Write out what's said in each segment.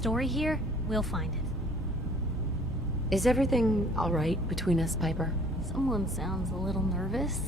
story here, we'll find it. Is everything alright between us, Piper? Someone sounds a little nervous.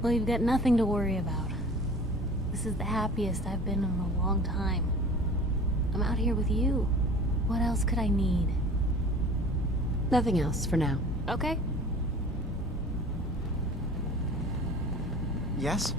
Well, you've got nothing to worry about. This is the happiest I've been in a long time. I'm out here with you. What else could I need? Nothing else for now. Okay. Yes?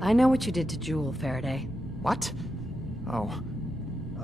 I know what you did to Jewel, Faraday. What? Oh.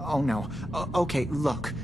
Oh no. Okay, look.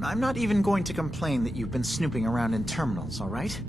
I'm not even going to complain that you've been snooping around in terminals, alright?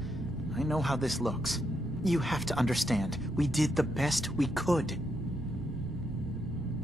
I know how this looks. You have to understand, we did the best we could.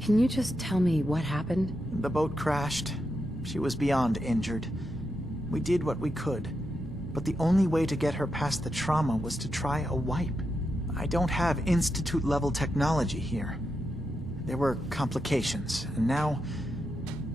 Can you just tell me what happened? The boat crashed. She was beyond injured. We did what we could, but the only way to get her past the trauma was to try a wipe. I don't have Institute-level technology here. There were complications, and now...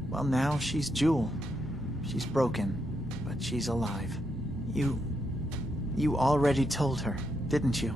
well, now she's Jewel. She's broken, but she's alive. You already told her, didn't you?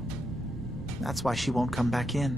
That's why she won't come back in.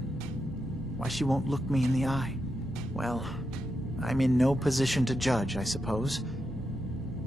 Why she won't look me in the eye. Well, I'm in no position to judge, I suppose.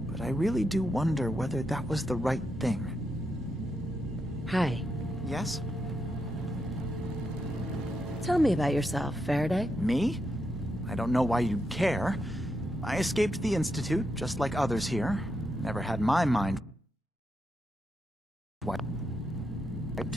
But I really do wonder whether that was the right thing. Hi. Yes? Tell me about yourself, Faraday. Me? I don't know why you'd care. I escaped the Institute, just like others here. Never had my mind wiped,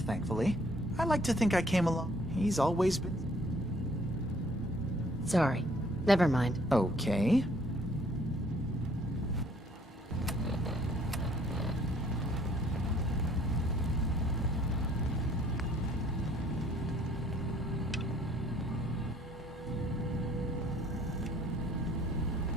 thankfully. I like to think I came along. He's always been... Sorry. Never mind. Okay.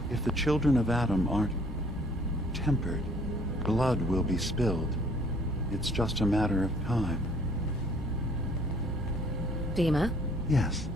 If the children of Adam aren't tempered, blood will be spilled. It's just a matter of time. Dima? Yes.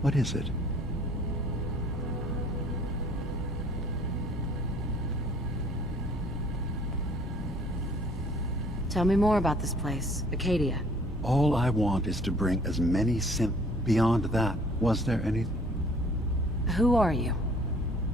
What is it? Tell me more about this place, Acadia. All I want is to bring as many beyond that. Was there anything? Who are you?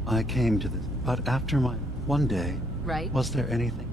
I came to this, but after one day... Right. Was there anything?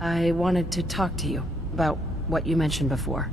I wanted to talk to you about what you mentioned before.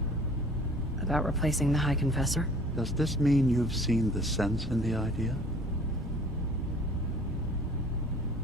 About replacing the High Confessor. Does this mean you've seen the sense in the idea?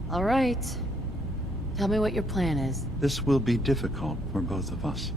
All right. Tell me what your plan is. This will be difficult for both of us,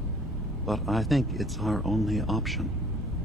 but I think it's our only option.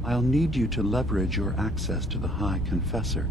I'll need you to leverage your access to the High Confessor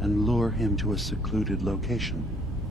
and lure him to a secluded location.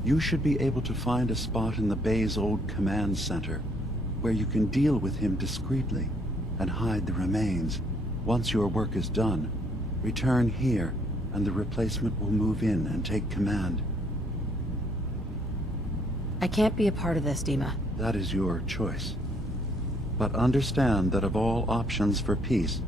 You should be able to find a spot in the Bay's old command center where you can deal with him discreetly and hide the remains. Once your work is done, return here and the replacement will move in and take command. I can't be a part of this, Dima. That is your choice. But understand that of all options for peace,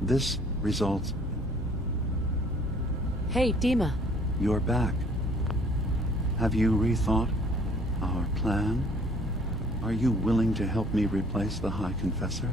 this results... Hey, Dima. You're back. Have you rethought our plan? Are you willing to help me replace the High Confessor?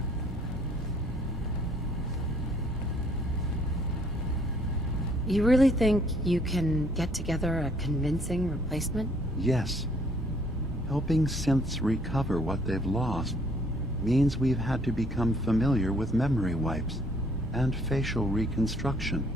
You really think you can get together a convincing replacement? Yes. Helping synths recover what they've lost means we've had to become familiar with memory wipes and facial reconstruction.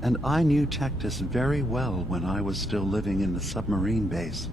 And I knew Tectus very well when I was still living in the submarine base.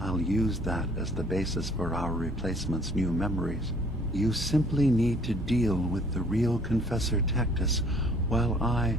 I'll use that as the basis for our replacement's new memories. You simply need to deal with the real Confessor Tectus while I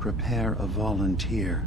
prepare a volunteer.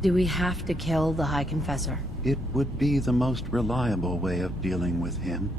Do we have to kill the High Confessor? It would be the most reliable way of dealing with him.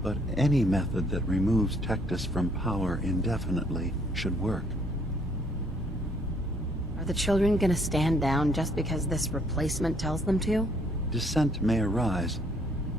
But any method that removes Tectus from power indefinitely should work. Are the children gonna stand down just because this replacement tells them to? Dissent may arise,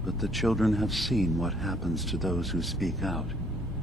but the children have seen what happens to those who speak out.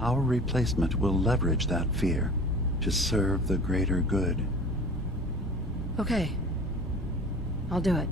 Our replacement will leverage that fear to serve the greater good. Okay. I'll do it.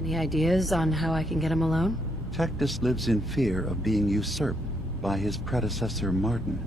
Any ideas on how I can get him alone? Tectus lives in fear of being usurped by his predecessor Martin.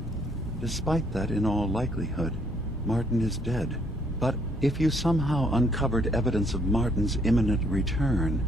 Despite that, in all likelihood, Martin is dead. But if you somehow uncovered evidence of Martin's imminent return,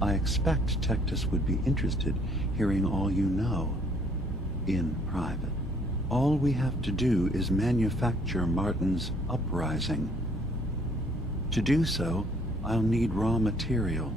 I expect Tectus would be interested hearing all you know, in private. All we have to do is manufacture Martin's uprising. To do so, I'll need raw material.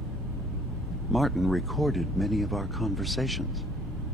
Martin recorded many of our conversations.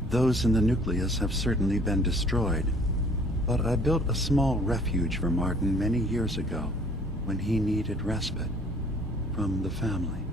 Those in the nucleus have certainly been destroyed, but I built a small refuge for Martin many years ago when he needed respite from the family.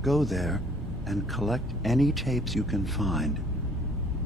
Go there and collect any tapes you can find.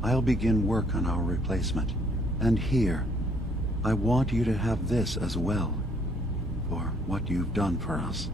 I'll begin work on our replacement. And here, I want you to have this as well, for what you've done for us.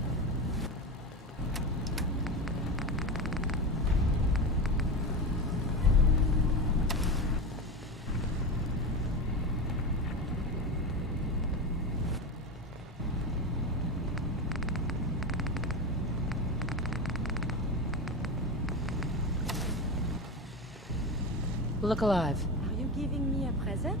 Look alive. Are you giving me a present?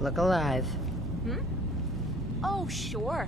Look alive. Oh, sure.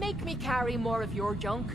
Make me carry more of your junk.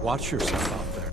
Watch yourself out there.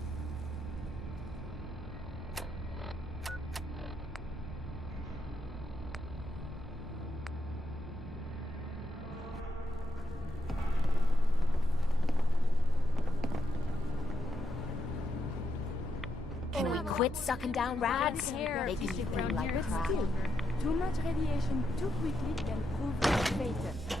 Can we quit sucking down rads? They can be clean like crap. Too much radiation too quickly can prove fatal.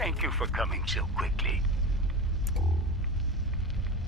Thank you for coming so quickly.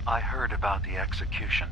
I heard about the execution.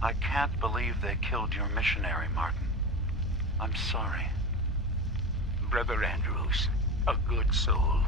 I can't believe they killed your missionary, Martin. I'm sorry. Brother Andrews, a good soul.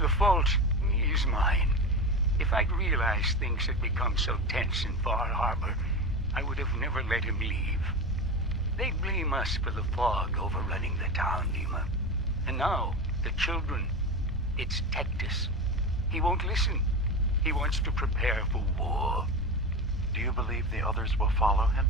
The fault is mine. If I'd realized things had become so tense in Far Harbor, I would have never let him leave. They blame us for the fog overrunning the town, Dima. And now, the children. It's Tectus. He won't listen. He wants to prepare for war. Do you believe the others will follow him?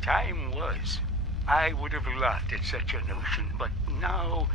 Time was. I would have laughed at such a notion, but now...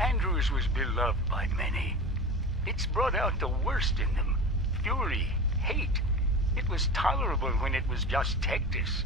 Andrews was beloved by many. It's brought out the worst in them. Fury, hate. It was tolerable when it was just Tectus.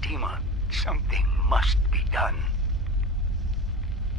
Dima, something must be done.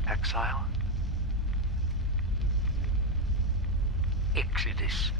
Exile? Exodus.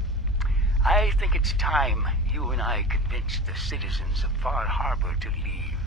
I think it's time you and I convinced the citizens of Far Harbor to leave.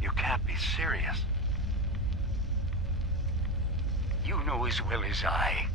You can't be serious. You know as well as I.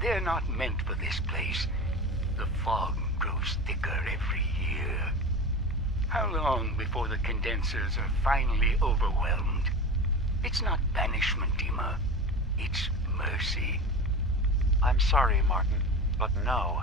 They're not meant for this place. The fog grows thicker every year. How long before the condensers are finally overwhelmed? It's not banishment, Dima. It's mercy. I'm sorry, Martin, but no.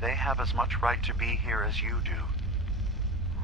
They have as much right to be here as you do.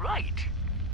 Right.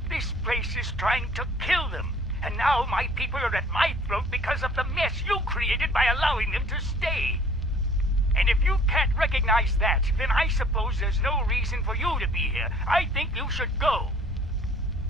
This place is trying to kill them. And now my people are at my throat because of the mess you created by allowing them to stay. And if you can't recognize that, then I suppose there's no reason for you to be here. I think you should go.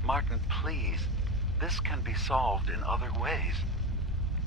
Martin, please. This can be solved in other ways.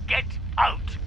Get out!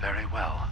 Very well.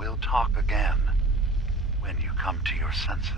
We'll talk again when you come to your senses.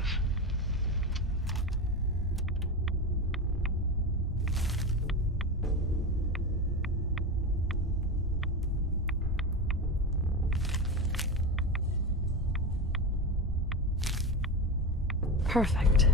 Perfect.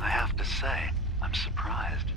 I have to say, I'm surprised.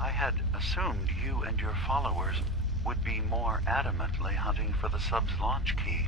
I had assumed you and your followers would be more adamantly hunting for the sub's launch key.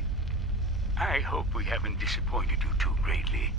I hope we haven't disappointed you too greatly.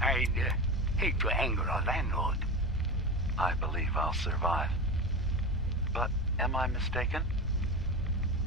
I'd hate to anger our landlord. I believe I'll survive. But am I mistaken?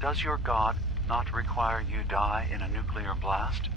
Does your god not require you die in a nuclear blast?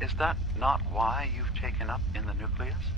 Is that not why you've taken up in the nucleus?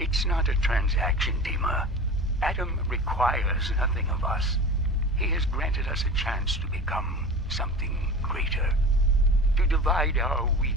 It's not a transaction, Dima. Adam requires nothing of us. He has granted us a chance to become something greater. To divide our weak,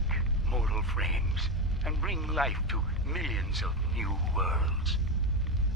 mortal frames and bring life to millions of new worlds.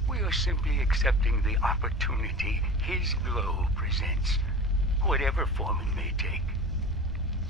We are simply accepting the opportunity his glow presents, whatever form it may take.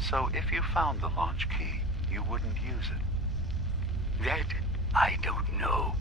So if you found the launch key, you wouldn't use it? That I don't know.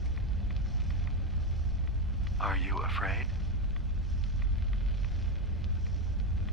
Are you afraid?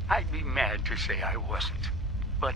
I'd be mad to say I wasn't, but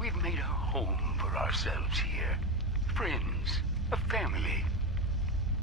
we've made a home for ourselves here. Friends, a family.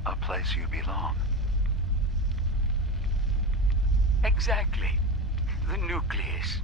A place you belong. Exactly. The nucleus.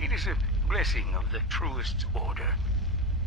It is a blessing of the truest order.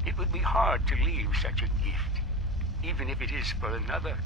It would be hard to leave such a gift, even if it is for another.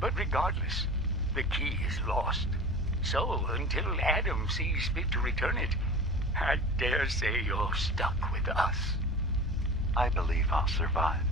But regardless, the key is lost. So, until Adam sees fit to return it, I dare say you're stuck with us. I believe I'll survive.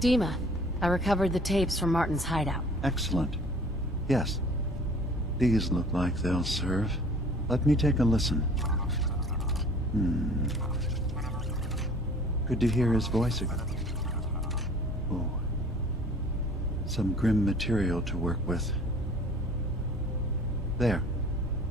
Dima, I recovered the tapes from Martin's hideout. Excellent. Yes. These look like they'll serve. Let me take a listen. Good to hear his voice again. Oh. Some grim material to work with. There.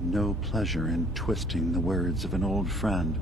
No pleasure in twisting the words of an old friend.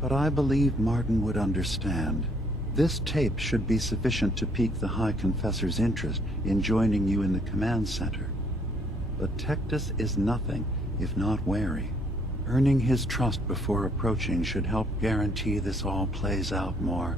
But I believe Martin would understand. This tape should be sufficient to pique the High Confessor's interest in joining you in the command center. But Tectus is nothing if not wary. Earning his trust before approaching should help guarantee this all plays out more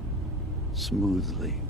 smoothly.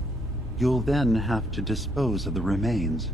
You'll then have to dispose of the remains.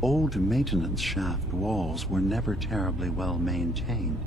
Old maintenance shaft walls were never terribly well maintained.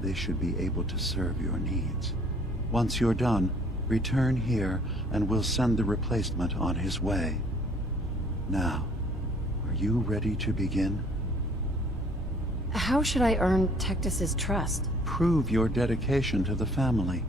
They should be able to serve your needs. Once you're done, return here and we'll send the replacement on his way. Now, are you ready to begin? How should I earn Tectus's trust? Prove your dedication to the family.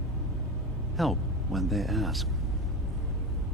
Help when they ask.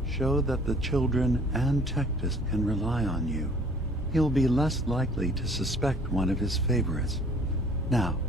Show that the children and Tectus can rely on you. He'll be less likely to suspect one of his favorites. Now,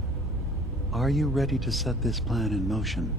are you ready to set this plan in motion?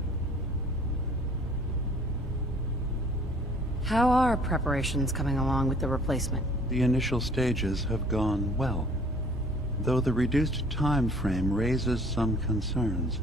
How are preparations coming along with the replacement? The initial stages have gone well, though the reduced time frame raises some concerns.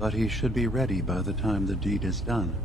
But he should be ready by the time the deed is done.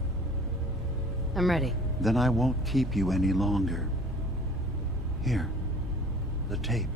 I'm ready. Then I won't keep you any longer. Here, the tape.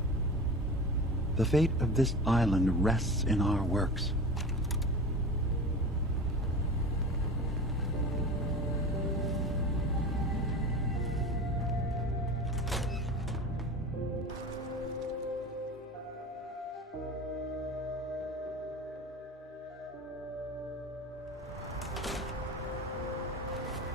The fate of this island rests in our works.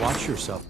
Watch yourself.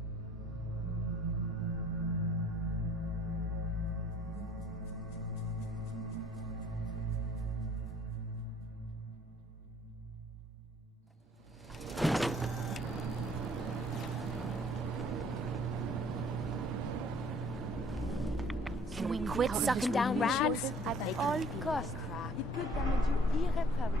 Can we quit sucking down rads? At all costs. It could damage you irreparably.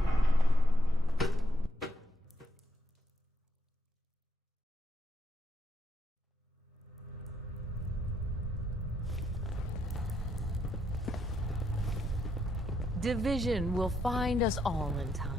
Division will find us all in time.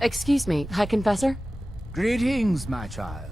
Excuse me, High Confessor? Greetings, my child.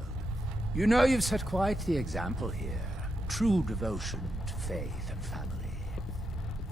You know you've set quite the example here. True devotion to faith and family.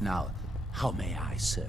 Now, how may I serve?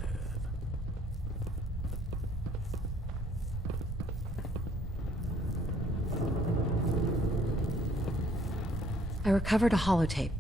I recovered a holotape.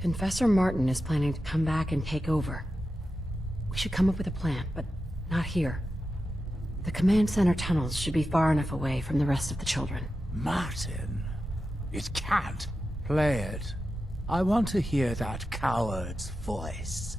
Confessor Martin is planning to come back and take over. We should come up with a plan, but not here. The command center tunnels should be far enough away from the rest of the children. Martin? It can't. Play it. I want to hear that coward's voice.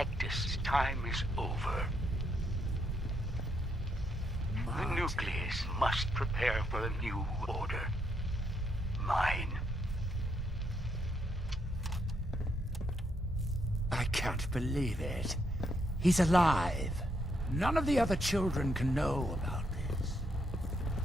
Tectus' time is over. The nucleus must prepare for a new order. Mine. I can't believe it. He's alive. None of the other children can know about this.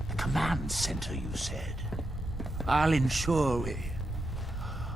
The command center, you said. I'll ensure we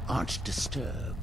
aren't disturbed.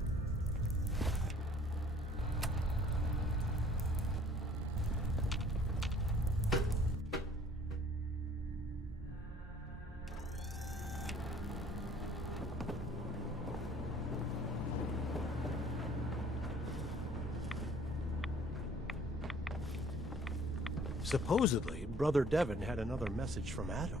Supposedly, Brother Devon had another message from Adam.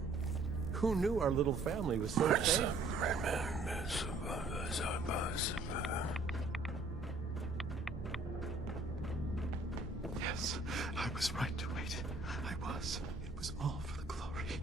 Who knew our little family was so safe? Yes, I was right to wait. I was. It was all for the glory.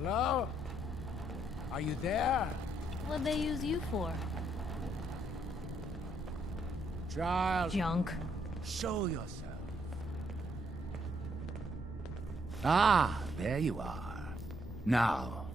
Hello? Are you there? What'd they use you for? Child, Junk. show yourself. Ah, there you are. Now,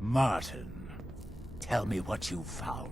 Martin, tell me what you found.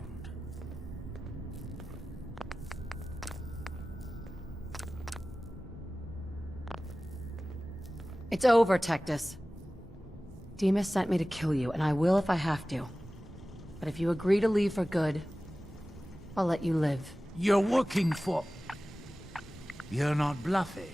It's over, Tectus. Demas sent me to kill you, and I will if I have to. But if you agree to leave for good, I'll let you live. You're working for... You're not bluffing,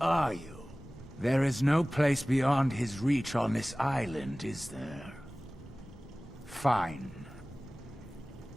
are you? There is no place beyond his reach on this island, is there? Fine.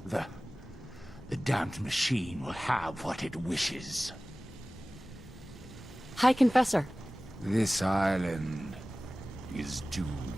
The damned machine will have what it wishes. Hi, Confessor. This island is doomed.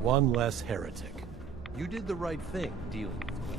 One less heretic. You did the right thing dealing with me.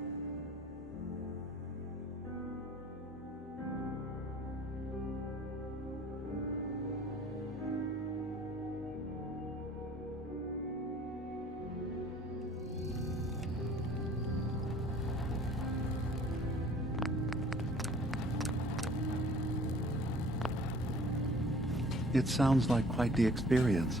It sounds like quite the experience.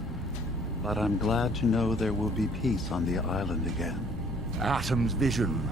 But I'm glad to know there will be peace on the island again. Atom's vision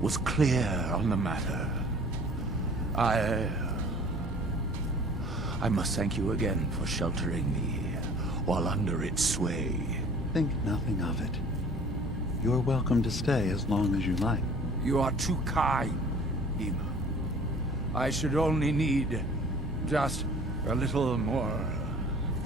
was clear on the matter. I must thank you again for sheltering me while under its sway. Think nothing of it. You're welcome to stay as long as you like. You are too kind, Ema. I should only need just a little more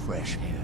fresh air.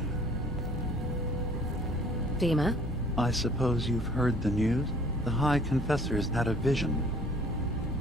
Dima? I suppose you've heard the news? The High Confessor's had a vision.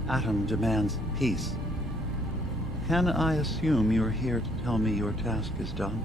Atom demands peace. Can I assume you're here to tell me your task is done?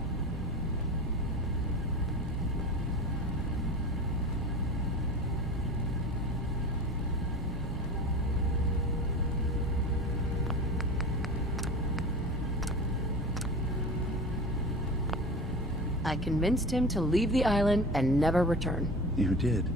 I convinced him to leave the island and never return. You did.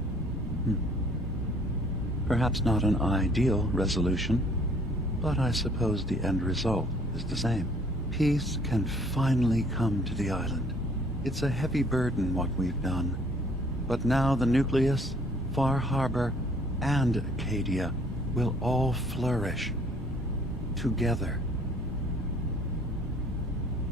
Perhaps not an ideal resolution, but I suppose the end result is the same. Peace can finally come to the island. It's a heavy burden what we've done, but now the Nucleus, Far Harbor, and Acadia will all flourish together.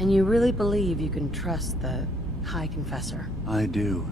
And you really believe you can trust the High Confessor? I do.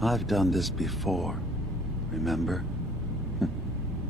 I've done this before, remember?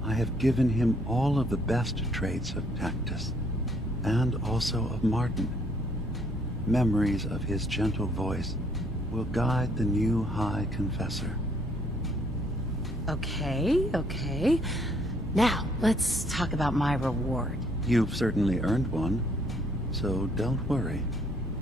I have given him all of the best traits of Tactus, and also of Martin. Memories of his gentle voice will guide the new High Confessor. Okay. Now, let's talk about my reward. You've certainly earned one, so don't worry.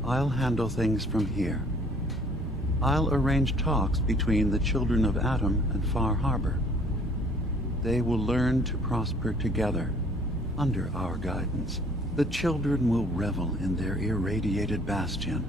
I'll handle things from here. I'll arrange talks between the children of Atom and Far Harbor. They will learn to prosper together, under our guidance. The children will revel in their irradiated bastion.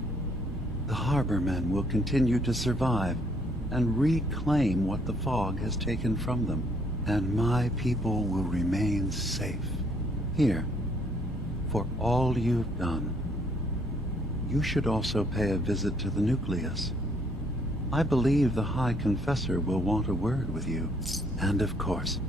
The harbormen will continue to survive and reclaim what the fog has taken from them. And my people will remain safe. Here, for all you've done. You should also pay a visit to the Nucleus. I believe the High Confessor will want a word with you. And of course,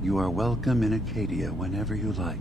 you are welcome in Acadia whenever you like.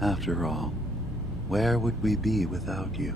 After all, where would we be without you?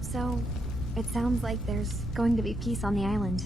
So, it sounds like there's going to be peace on the island.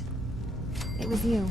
It was you,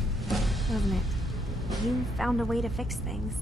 wasn't it? You found a way to fix things.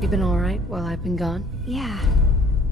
You been alright while I've been gone? Yeah,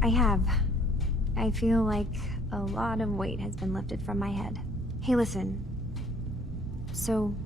I have. I feel like a lot of weight has been lifted from my head. Hey, listen. So,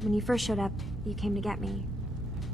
when you first showed up, you came to get me,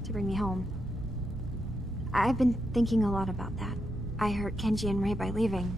to bring me home. I've been thinking a lot about that. I hurt Kenji and Ray by leaving,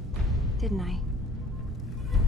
didn't I?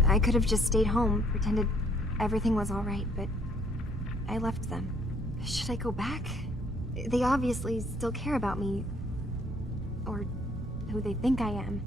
I could have just stayed home, pretended everything was alright, but I left them. Should I go back? They obviously still care about me, or who they think I am.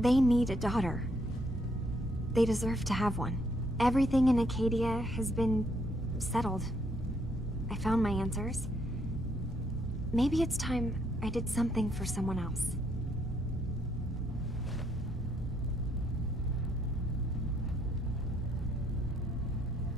They need a daughter. They deserve to have one. Everything in Acadia has been settled. I found my answers. Maybe it's time I did something for someone else.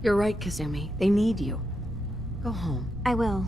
You're right, Kazumi. They need you. Go home. I will.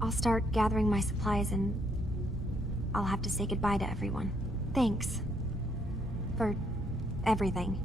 I'll start gathering my supplies and I'll have to say goodbye to everyone. Thanks. For everything.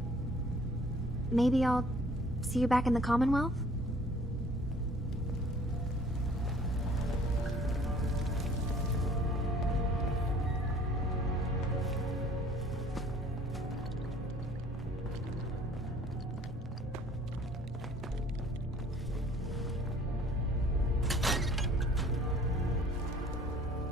Maybe I'll see you back in the Commonwealth?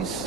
Peace.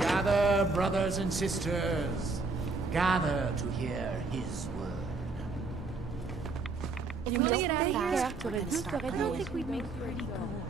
Gather, brothers and sisters. Gather to hear his word. If we stay here to reduce the radiation, I don't think we'd make pretty goals.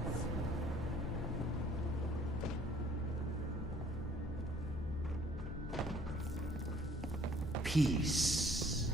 Peace.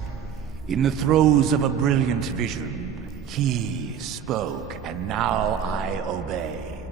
In the throes of a brilliant vision, he spoke, and now I obey.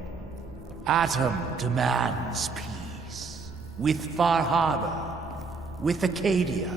Atom demands peace. With Far Harbor, with Acadia,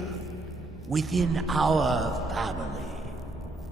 within our family.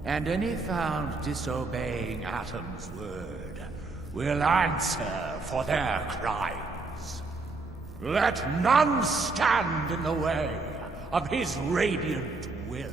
And any found disobeying Atom's word will answer for their crimes. Let none stand in the way of his radiant will.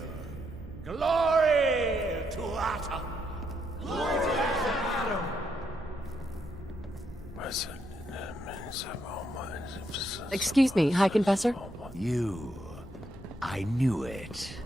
Glory to Atom! Glory to Atom! Excuse me, High Confessor? You. I knew it.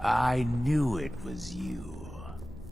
I knew it was you.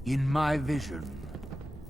In my vision.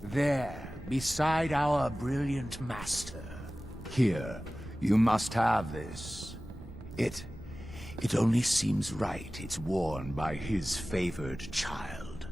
There, beside our brilliant master. Here, you must have this. It only seems right it's worn by his favored child.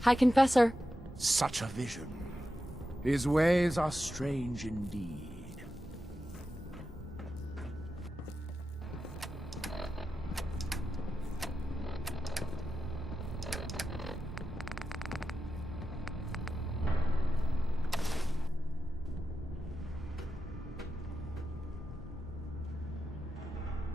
High Confessor. Such a vision. His ways are strange indeed.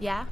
Yeah?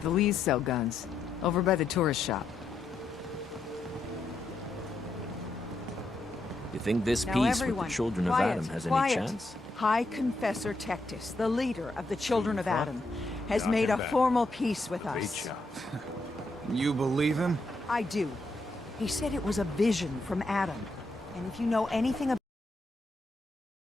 The Lees sell guns. Over by the tourist shop. You think this Now peace with everyone, the Children of quiet, Adam has quiet. any chance? High Confessor Tectus, the leader of the Children of Adam, has Knock made it a back. formal peace with Great us. job. You believe him? I do. He said it was a vision from Adam. And if you know anything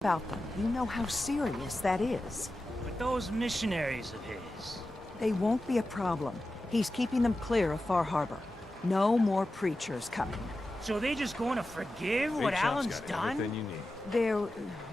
about them, you know how serious that is. But those missionaries of his... They won't be a problem. He's keeping them clear of Far Harbor. No more preachers coming. So they just going to forgive what Alan's done? They're,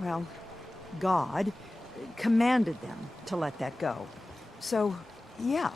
well, God commanded them to let that go. So, yeah,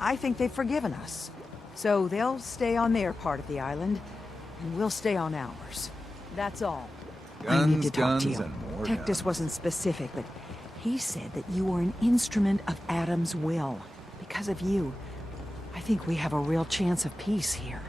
I think they've forgiven us. So they'll stay on their part of the island, and we'll stay on ours. That's all. I need to talk to you. and more Tectus guns. wasn't specific, but he said that you were an instrument of Adam's will. Because of you, I think we have a real chance of peace here.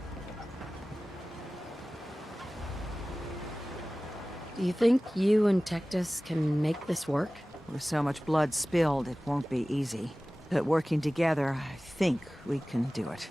Do you think you and Tectus can make this work? With so much blood spilled, it won't be easy. But working together, I think we can do it.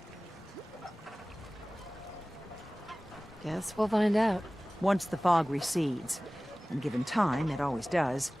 Guess we'll find out. Once the fog recedes, and given time, it always does,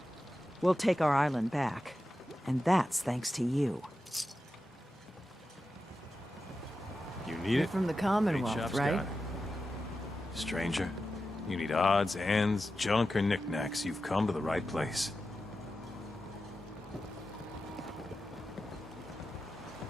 we'll take our island back. And that's thanks to you. You need You're it? from the Bait Commonwealth, shop's right? got it. Stranger, you need odds, ends, junk, or knickknacks. You've come to the right place.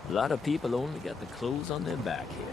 A lot of people only got the clothes on their back here.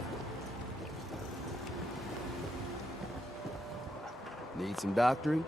Need some doctoring?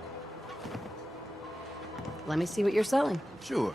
Let me see what you're selling. Sure.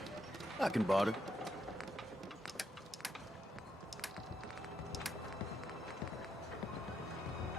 I can barter.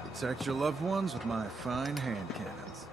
Protect your loved ones with my fine hand cannons.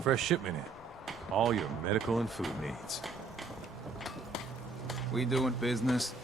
Fresh shipment in. All your medical and food needs. We doing business?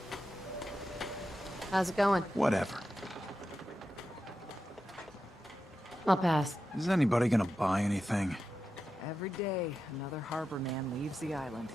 How's it going? Whatever. I'll pass. Is anybody gonna buy anything? Every day, another harbor man leaves the island.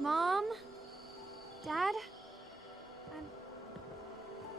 Mom? Dad?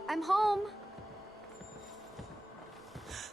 I'm home.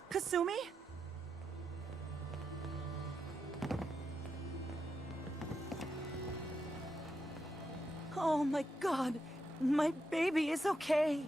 Kasumi? Oh my god, my baby is okay.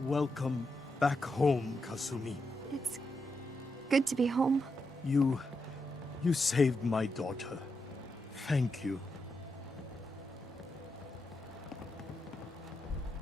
Welcome back home, Kasumi. It's good to be home. You saved my daughter. Thank you.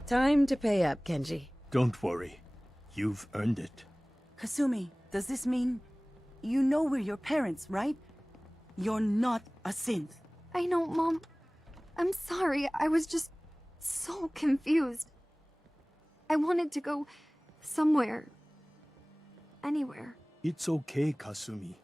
Time to pay up, Kenji. Don't worry. You've earned it. Kasumi, does this mean you know we're your parents, right? You're not a synth. I know, Mom. I'm sorry. I was just so confused. I wanted to go somewhere. Anywhere. It's okay, Kasumi.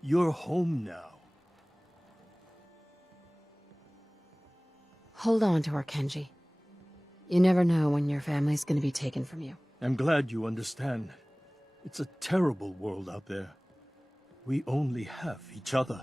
You're home now. Hold on to her, Kenji. You never know when your family's gonna be taken from you. I'm glad you understand. It's a terrible world out there. We only have each other.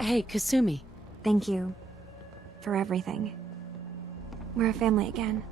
Hey, Kasumi. Thank you for everything. We're a family again.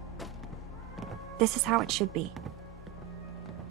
This is how it should be.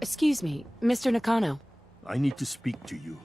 Excuse me, Mr. Nakano. I need to speak to you.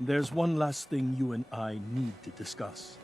There's one last thing you and I need to discuss.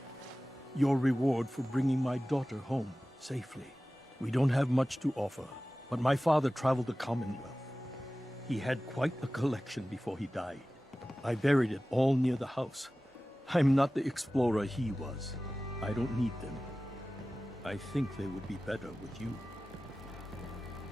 Your reward for bringing my daughter home safely. We don't have much to offer, but my father traveled the Commonwealth. He had quite a collection before he died. I buried it all near the house. I'm not the explorer he was. I don't need them. I think they would be better with you.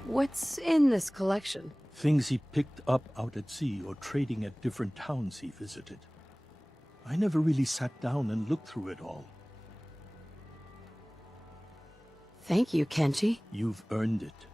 What's in this collection? Things he picked up out at sea or trading at different towns he visited. I never really sat down and looked through it all. Thank you, Kenji. You've earned it.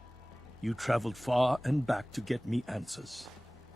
You traveled far and back to get me answers.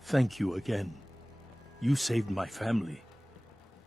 Thank you again. You saved my family.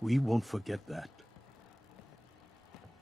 We won't forget that.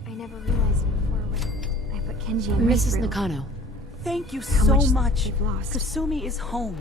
I never realized before when I put Kenji and Mrs. through Nakano. Thank you how so much much. they've lost. Kasumi is home,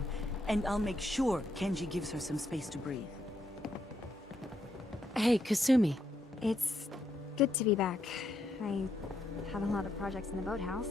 and I'll make sure Kenji gives her some space to breathe. Hey, Kasumi. It's good to be back. I had a lot of projects in the boathouse.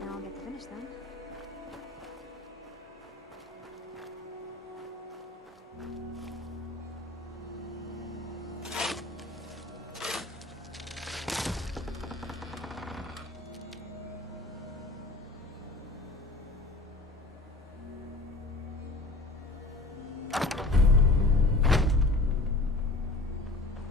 Now I'll get to finish them.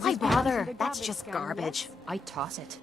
Why bother? That's just garbage. I toss it.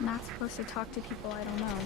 Not supposed to talk to people I don't know.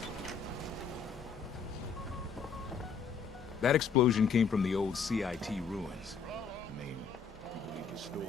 That explosion came from the old CIT ruins. I mean, if you believe the stories,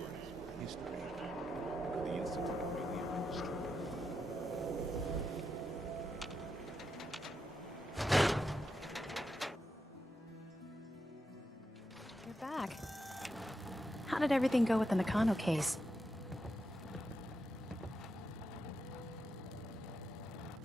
history, the Institute of Nuclear Industry. You're back. How did everything go with the Nakano case?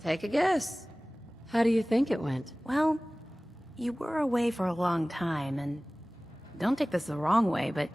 Take a guess. How do you think it went? Well, you were away for a long time, and don't take this the wrong way, but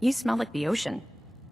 you smell like the ocean.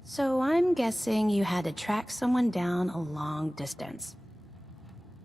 So I'm guessing you had to track someone down a long distance.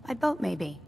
By boat, maybe.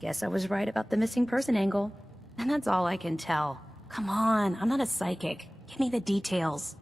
Guess I was right about the missing person angle. And that's all I can tell. Come on, I'm not a psychic. Give me the details.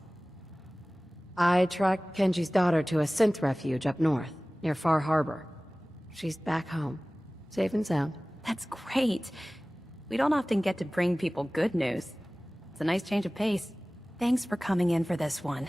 I tracked Kenji's daughter to a synth refuge up north, near Far Harbor. She's back home, safe and sound. That's great. We don't often get to bring people good news. It's a nice change of pace. Thanks for coming in for this one.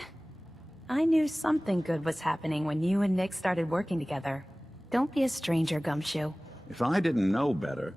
I knew something good was happening when you and Nick started working together. Don't be a stranger, Gumshoe. If I didn't know better,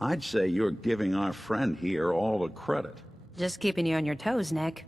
I'd say you're giving our friend here all the credit. Just keeping you on your toes, Nick.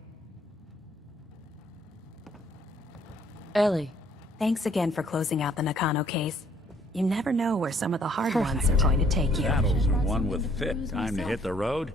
Ellie. Thanks again for closing out the Nakano case. You never know where some of the hard ones are going to take you. Battles are won with fit. Time to hit the road?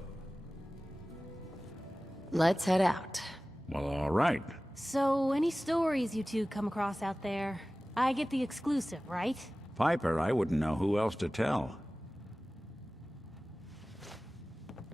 Let's head out. Well, all right. So, any stories you two come across out there? I get the exclusive, right? Piper, I wouldn't know who else to tell.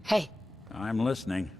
Hey. I'm listening.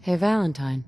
Hey, Valentine.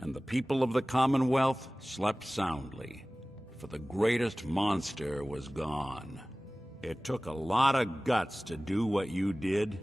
And the people of the Commonwealth slept soundly, for the greatest monster was gone. It took a lot of guts to do what you did.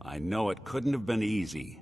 I know it couldn't have been easy.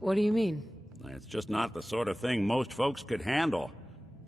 What do you mean? It's just not the sort of thing most folks could handle,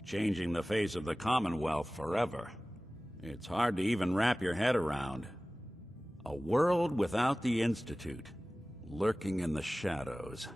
changing the face of the Commonwealth forever. It's hard to even wrap your head around. A world without the Institute, lurking in the shadows.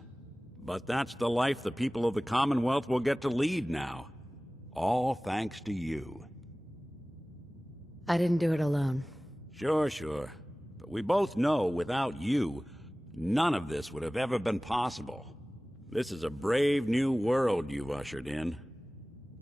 But that's the life the people of the Commonwealth will get to lead now. All thanks to you. I didn't do it alone. Sure. But we both know without you, none of this would have ever been possible. This is a brave new world you've ushered in.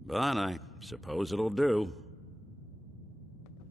But I suppose it'll do.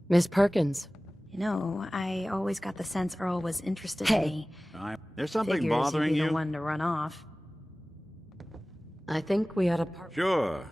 Miss Perkins. You know, I always got the sense Earl was interested in me. There's something Figures bothering he'd be you? the one to run off. I think we ought to part. Sure.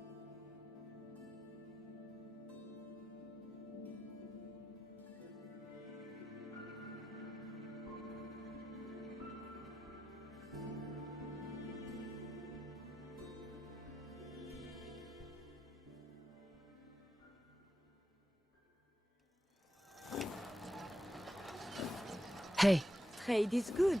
Hey. Trade is good.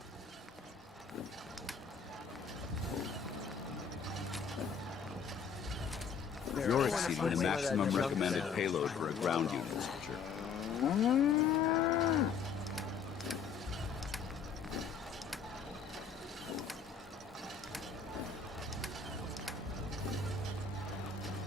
You're exceeding the maximum recommended payload for a ground unit, soldier.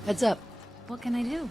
Heads up. What can I do?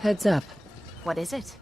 Heads up. What is it?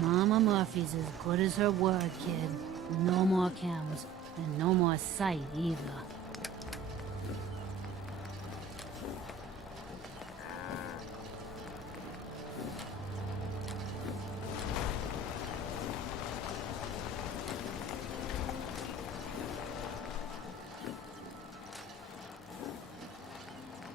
Mama Murphy's as good as her word, kid. No more chems, and no more sight either.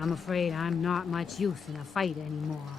I'm afraid I'm not much use in a fight anymore.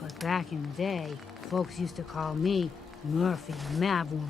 But back in the day, folks used to call me Murphy the Mad Woman.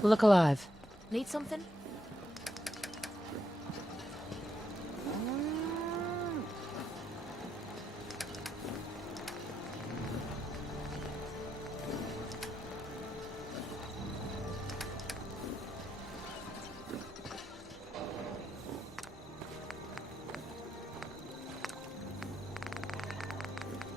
Look alive. Need something?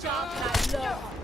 job that I love.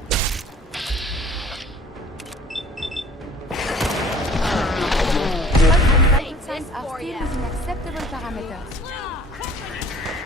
systems are still within acceptable parameters.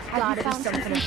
Have you found something?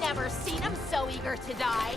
Never seen him so eager to die.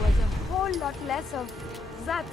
Was a whole lot less of that.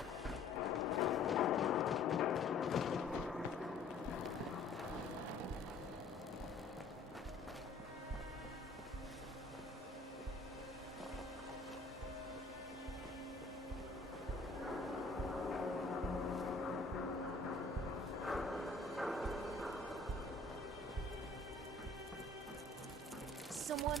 Someone...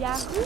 Yahoo?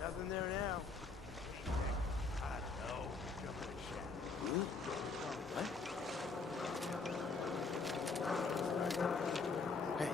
Nothing there now. I know. What? Hey.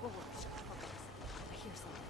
Whoa, whoa, shut the fuck up. I hear something.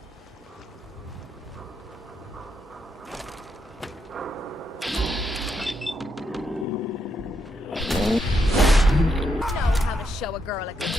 Know how to show a girl a good...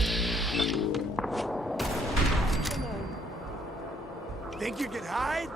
Think you can hide?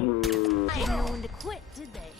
I ain't no one to quit, did they?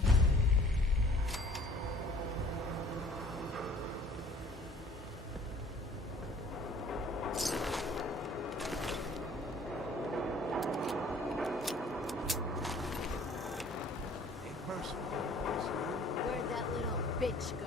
Where'd that little bitch go?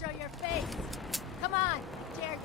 Show your face. Come on, dare you.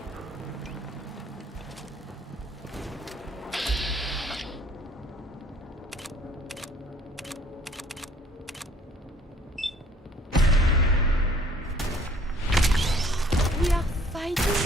We are fighting?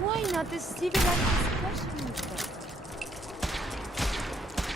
Why not the civilized questions first?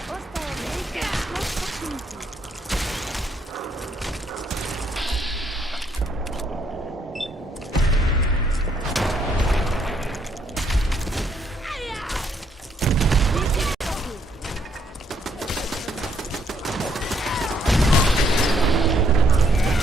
Hostile vehicles, close proximity.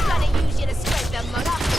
Gonna use you to scrape the mud off the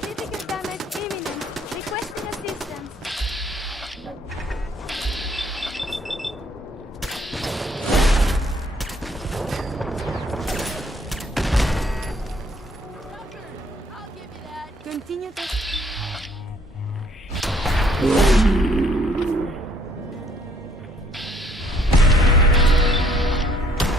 Critical damage imminent. Requesting assistance.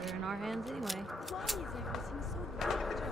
They're in our hands anyway. Why is everything so dangerous?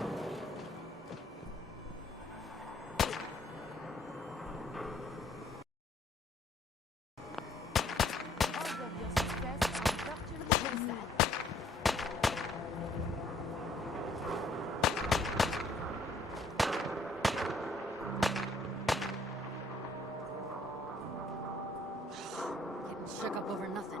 Getting shook up over nothing.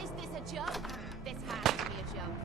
Is this a joke? This has to be a joke.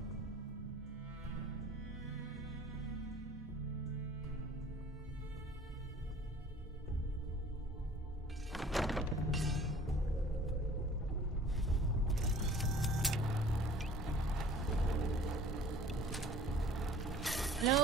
Hello?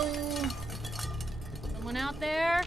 Someone out there?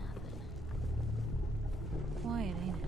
Nothing. Quiet, ain't it?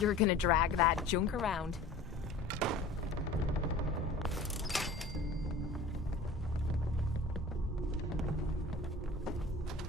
You're gonna drag that junk around.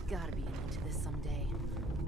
Gotta be into this someday.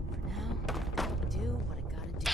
For now, I gotta do what I gotta do.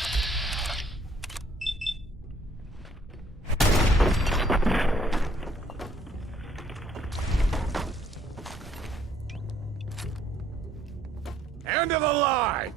End of the line!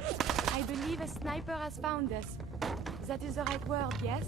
I believe a sniper has found us. That is the right word, yes?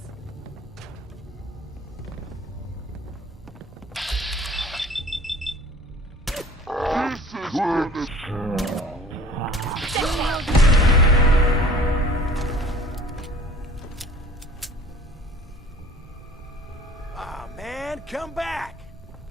Aw, man, come back!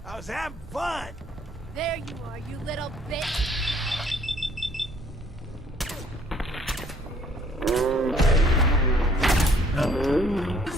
I was having fun! There you are, you little bitch!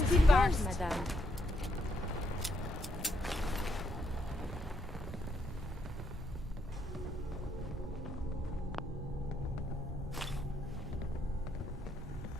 Still burst, madame.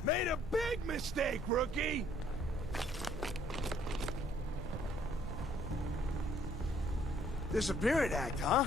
Made a big mistake, rookie! Disappearance act, huh?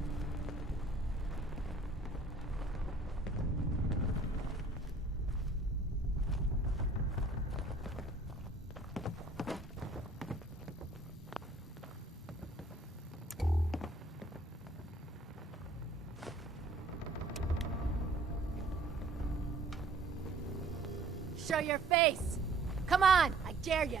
Show your face! Come on, I dare ya!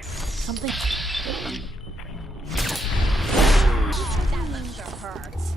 Something. That must sure hurts.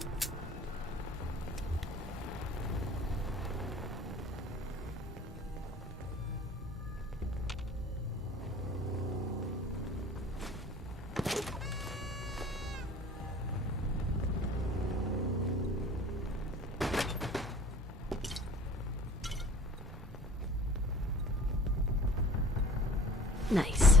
Nice.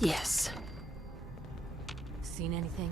Yes. Seen anything?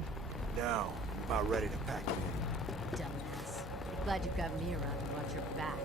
No, I'm about ready to pack it in. Dumbass. Glad you've got me around to watch your back.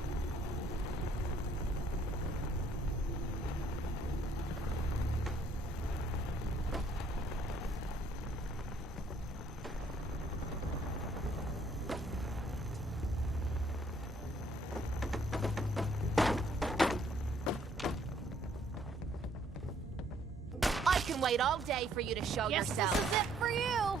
I can wait all day for you to show yourself. This is it for you.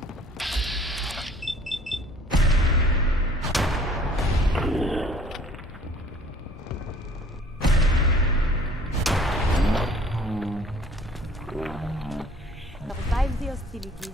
Survive the hostilities.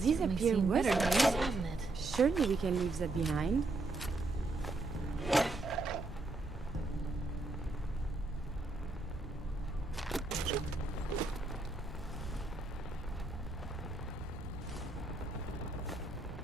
These appear seen better worse. days, hasn't it? Surely we can leave that behind.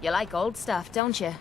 You like old stuff, don't you?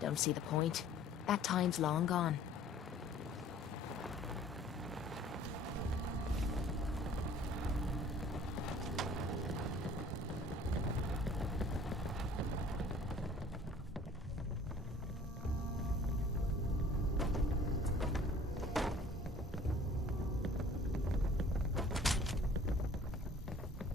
Don't see the point. That time's long gone.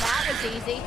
That was easy.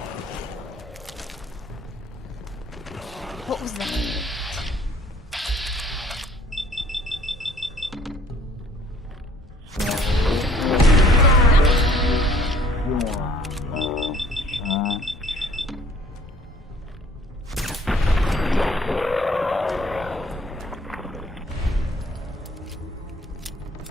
What was that?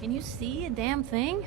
Can you see a damn thing?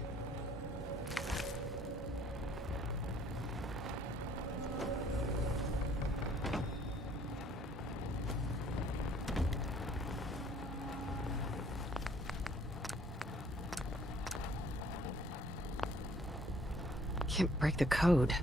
Can't break the code.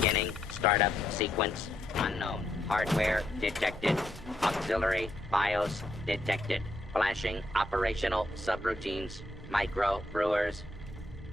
Beginning startup sequence unknown. Hardware detected. Auxiliary BIOS detected. Flashing operational subroutines. Micro brewers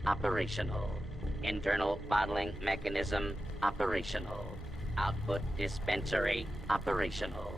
operational. Internal bottling mechanism operational. Output dispensary operational.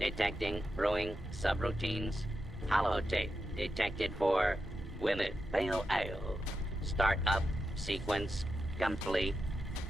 Detecting brewing subroutines. Holotape detected for Willet Pale Ale. Startup sequence complete.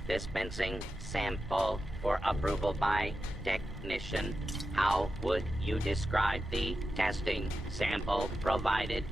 Dispensing sample for approval by technician. How would you describe the testing sample provided?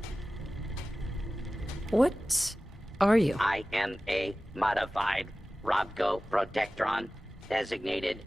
What are you? I am a modified Robco Protectron, designated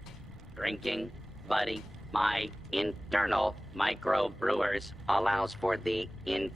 drinking buddy. My internal microbrewers allows for the internal